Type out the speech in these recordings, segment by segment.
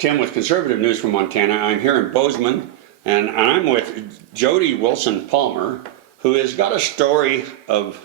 Tim with Conservative News from Montana. I'm here in Bozeman, and I'm with Jody Willson Palmer, who has got a story of,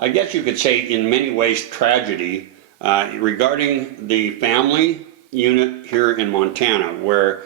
I guess you could say, in many ways, tragedy regarding the family unit here in Montana, where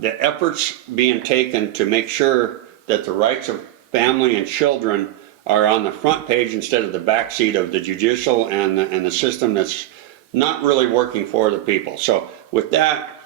the efforts being taken to make sure that the rights of family and children are on the front page instead of the back seat of the judicial and the system that's not really working for the people. So with that,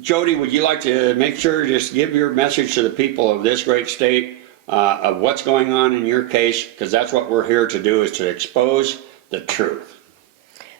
Jody, would you like to make sure just give your message to the people of this great state of what's going on in your case, because that's what we're here to do, is to expose the truth.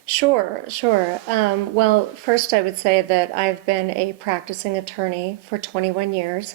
Sure. Well, first I would say that I've been a practicing attorney for 21 years,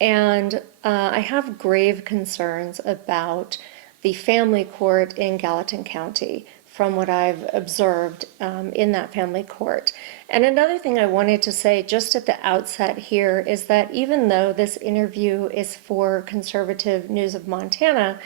and I have grave concerns about the family court in Gallatin County from what I've observed in that family court. And another thing I wanted to say just at the outset here is that even though this interview is for Conservative News of Montana,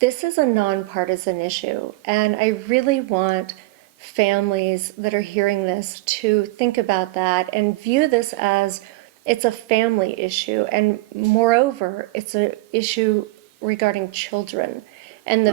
this is a nonpartisan issue, and I really want families that are hearing this to think about that and view this as it's a family issue, and moreover, it's an issue regarding children and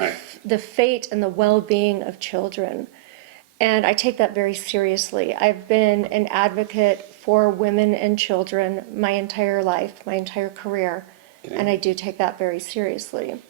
the fate and the well-being of children. And I take that very seriously. I've been an advocate for women and children my entire life, my entire career, and I do take that very seriously.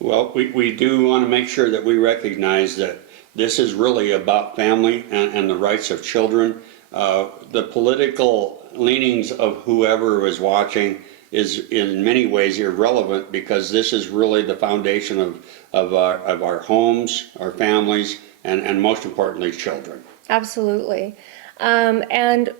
Well, we do want to make sure that we recognize that this is really about family and the rights of children. The political leanings of whoever is watching is in many ways irrelevant, because this is really the foundation of our homes, our families, and most importantly, children. Absolutely. And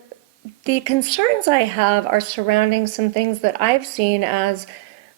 the concerns I have are surrounding some things that I've seen as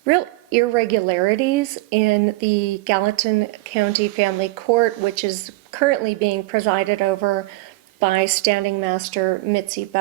real irregularities in the Gallatin County Family Court, which is currently being presided over by Standing Master Maydelana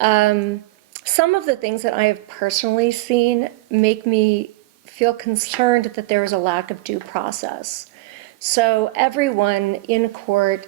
Bowen. Some of the things that I have personally seen make me feel concerned that there is a lack of due process. So everyone in court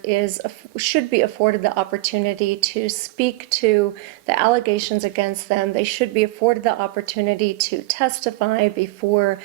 should be afforded the opportunity to speak to the allegations against them. They should be afforded the opportunity to testify before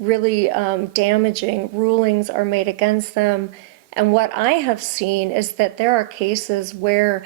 really damaging rulings are made against them. And what I have seen is that there are cases where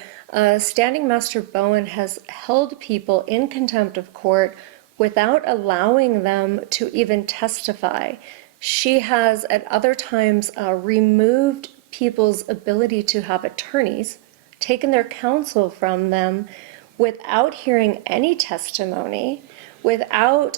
Standing Master Bowen has held people in contempt of court without allowing them to even testify. She has at other times removed people's ability to have attorneys, taken their counsel from them without hearing any testimony, without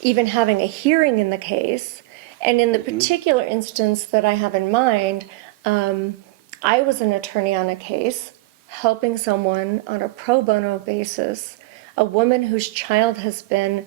even having a hearing in the case. And in the particular instance that I have in mind, I was an attorney on a case helping someone on a pro bono basis, a woman whose child has been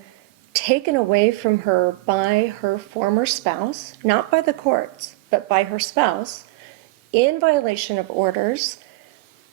taken away from her by her former spouse, not by the courts, but by her spouse, in violation of orders.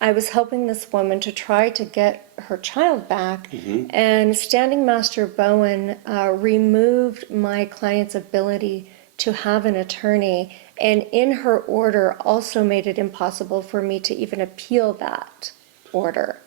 I was helping this woman to try to get her child back, and Standing Master Bowen removed my client's ability to have an attorney, and in her order also made it impossible for me to even appeal that order.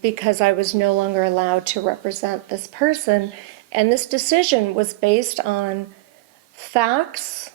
Because I was no longer allowed to represent this person. And this decision was based on facts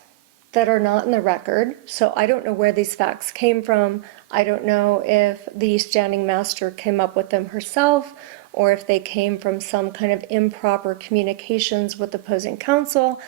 that are not in the record. So I don't know where these facts came from. I don't know if the Standing Master came up with them herself, or if they came from some kind of improper communications with opposing counsel,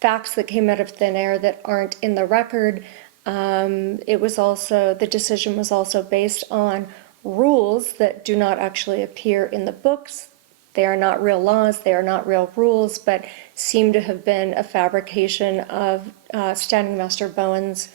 facts that came out of thin air that aren't in the record. The decision was also based on rules that do not actually appear in the books. They are not real laws, they are not real rules, but seem to have been a fabrication of Standing Master Bowen's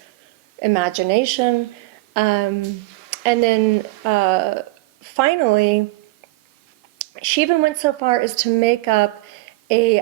imagination. And then finally, she even went so far as to make up a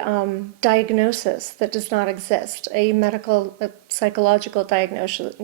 diagnosis that does not exist, a psychological diagnosis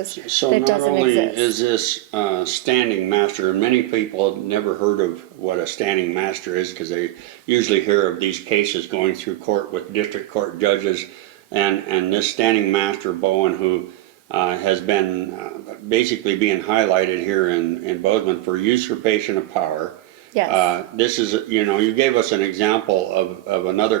So that not doesn't only exist. is this standing master, and many people have never heard of what a standing master is, because they usually hear of these cases going through court with district court judges, and this Standing Master Bowen, who has been basically being highlighted here in Bozeman for usurpation of power. Yes. This is, you gave us an example of another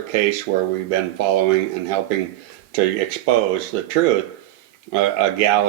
case where we've been following and helping to expose the truth. A gal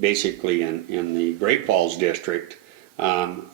basically in the Great Falls district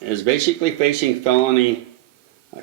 is basically facing felony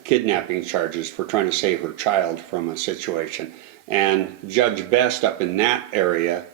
kidnapping charges for trying to save her child from a situation. And Judge Best up in that area,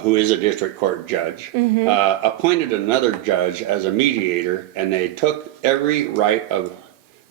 who is a district court judge, appointed another judge as a mediator, and they took every right of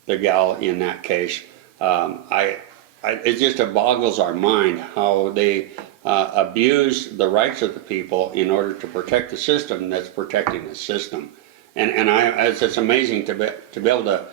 the gal in that case. It just boggles our mind how they abuse the rights of the people in order to protect the system that's protecting the system. And it's amazing to be able to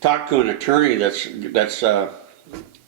talk to an attorney that's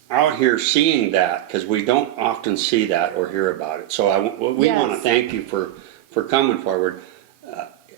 out here seeing that, because we don't often see that or hear about it. So we want to thank you for coming forward.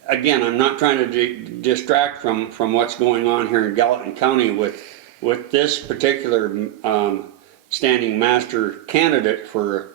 Again, I'm not trying to distract from what's going on here in Gallatin County with this particular standing master candidate for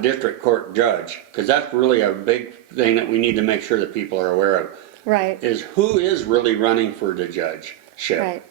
district court judge, because that's really a big thing that we need to make sure that people are aware of. Right. Is who is really running for the judgeship. Right.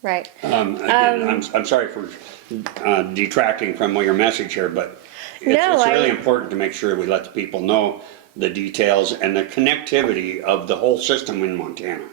Right. Again, I'm sorry for detracting from your message here, but it's really important to make sure we let the people know the details and the connectivity of the whole system in Montana.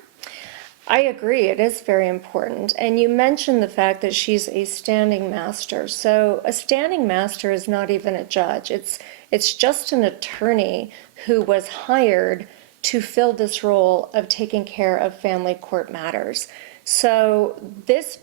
I agree, it is very important. And you mentioned the fact that she's a standing master. So a standing master is not even a judge. It's just an attorney who was hired to fill this role of taking care of family court matters. So this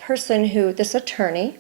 attorney,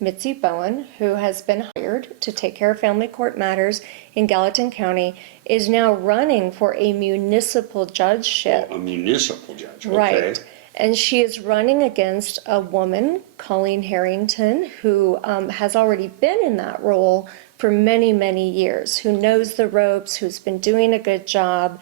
Mitzi Bowen, who has been hired to take care of family court matters in Gallatin County, is now running for a municipal judgeship. Oh, a municipal judge, okay. Right. And she is running against a woman, Colleen Harrington, who has already been in that role for many, many years, who knows the ropes, who's been doing a good job.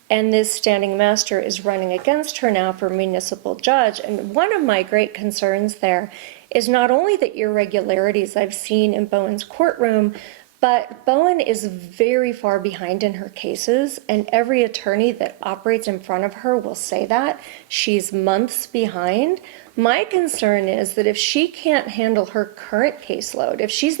And this standing master is running against her now for municipal judge. And one of my great concerns there is not only the irregularities I've seen in Bowen's courtroom, but Bowen is very far behind in her cases, and every attorney that operates in front of her will say that. She's months behind. My concern is that if she can't handle her current caseload, if she's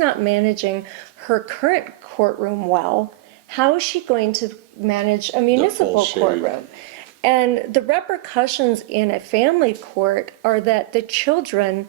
not managing her current courtroom well, how is she going to manage a municipal courtroom? And the repercussions in a family court are that the children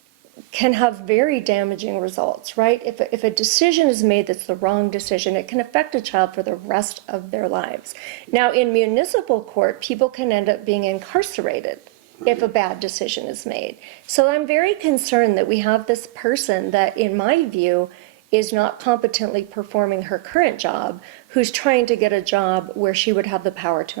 can have very damaging results, right? If a decision is made that's the wrong decision, it can affect a child for the rest of their lives. Now, in municipal court, people can end up being incarcerated if a bad decision is made. So I'm very concerned that we have this person that, in my view, is not competently performing her current job, who's trying to get a job where she would have the power to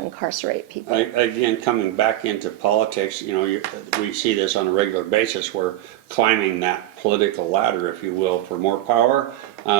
incarcerate people. Again, coming back into politics, we see this on a regular basis. We're climbing that political ladder, if you will, for more power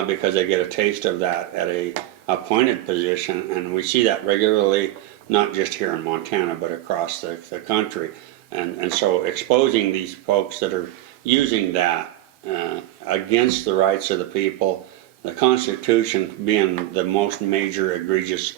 because they get a taste of that at a appointed position, and we see that regularly, not just here in Montana, but across the country. And so exposing these folks that are using that against the rights of the people, the Constitution being the most major egregious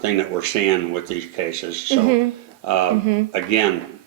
thing that we're seeing with these cases. So again,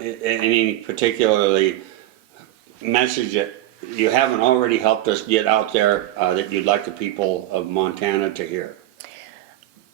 any particularly message that you haven't already helped us get out there that you'd like the people of Montana to hear?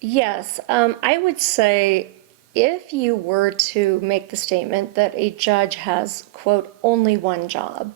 Yes, I would say if you were to make the statement that a judge has, quote, only one job,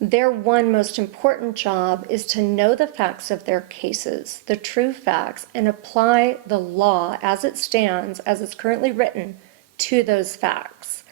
their one most important job is to know the facts of their cases, the true facts, and apply the law as it stands, as it's currently written, to those facts.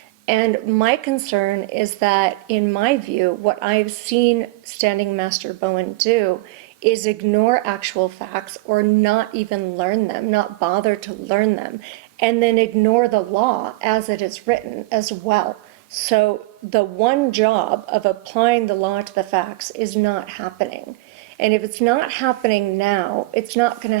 And my concern is that, in my view, what I've seen Standing Master Bowen do is ignore actual facts or not even learn them, not bother to learn them, and then ignore the law as it is written as well. So the one job of applying the law to the facts is not happening. And if it's not happening now, it's not going to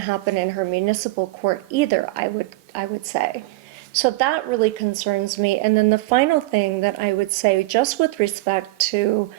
happen in her municipal court either, I would say. So that really concerns me. And then the final thing that I would say, just with respect to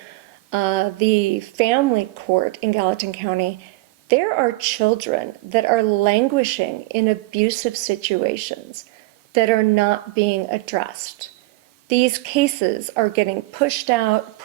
the family court in Gallatin County, There are children that are languishing in abusive situations that are not being addressed. These cases are getting pushed out,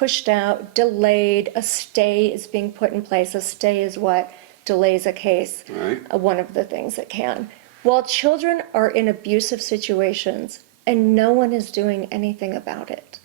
delayed. A stay is being put in place. A stay is what delays a case, Right. one of the things it can. While children are in abusive situations and no one is doing anything about it.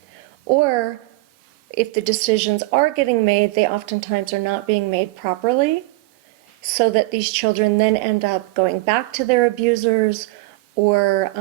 Or if the decisions are getting made, they oftentimes are not being made properly, so that these children then end up going back to their abusers, or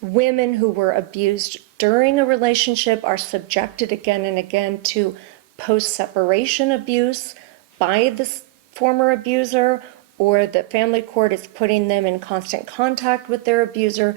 women who were abused during a relationship are subjected again and again to post-separation abuse by the former abuser, or the family court is putting them in constant contact with their abuser,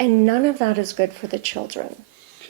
and none of that is good for the children.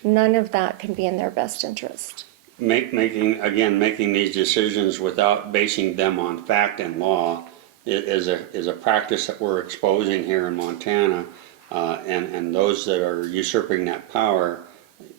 None of that can be in their best interest. Making these decisions without basing them on fact and law is a practice that we're exposing here in Montana, and those that are usurping that power,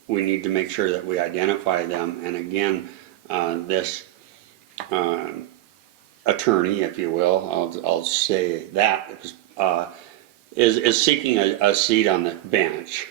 we need to make sure that we identify them. And again, this attorney, if you will, I'll say that, is seeking a seat on the bench,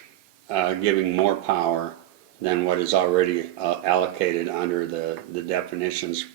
giving more power than what is already allocated under the definitions.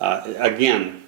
Again,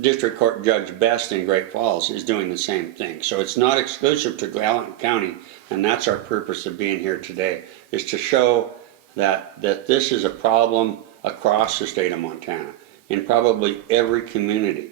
District Court Judge Best in Great Falls is doing the same thing. So it's not exclusive to Gallatin County, and that's our purpose of being here today, is to show that this is a problem across the state of Montana, in probably every community.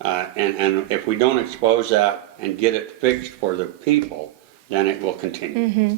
And if we don't expose that and get it fixed for the people, then it will continue. Mm-hmm.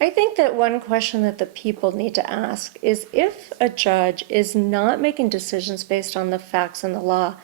I think that one question that the people need to ask is, if a judge is not making decisions based on the facts and the law,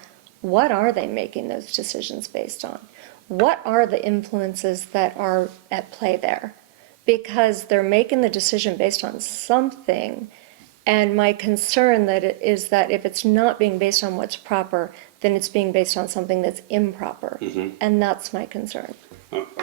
what are they making those decisions based on? What are the influences that are at play there? Because they're making the decision based on something, and my concern is that if it's not being based on what's proper, then it's being based on something that's improper. Mm-hmm. And that's my concern.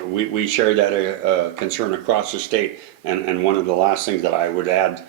We share that concern across the state, and one of the last things that I would add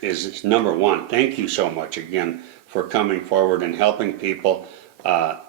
is number one, thank you so much again for coming forward and helping people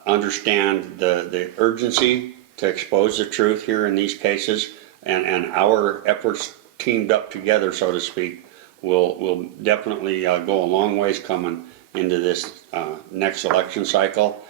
understand the urgency to expose the truth here in these cases, and our efforts teamed up together, so to speak, will definitely go a long ways coming into this next election cycle.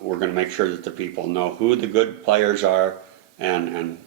We're going to make sure that the people know who the good players are, and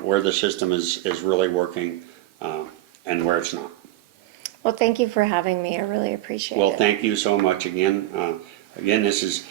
where the system is really working, and where it's not. Well, thank you for having me. I really appreciate it. Well, thank you so much again. Again, this is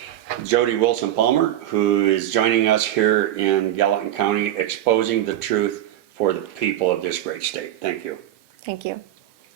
Jody Willson Palmer, who is joining us here in Gallatin County, exposing the truth for the people of this great state. Thank you. Thank you.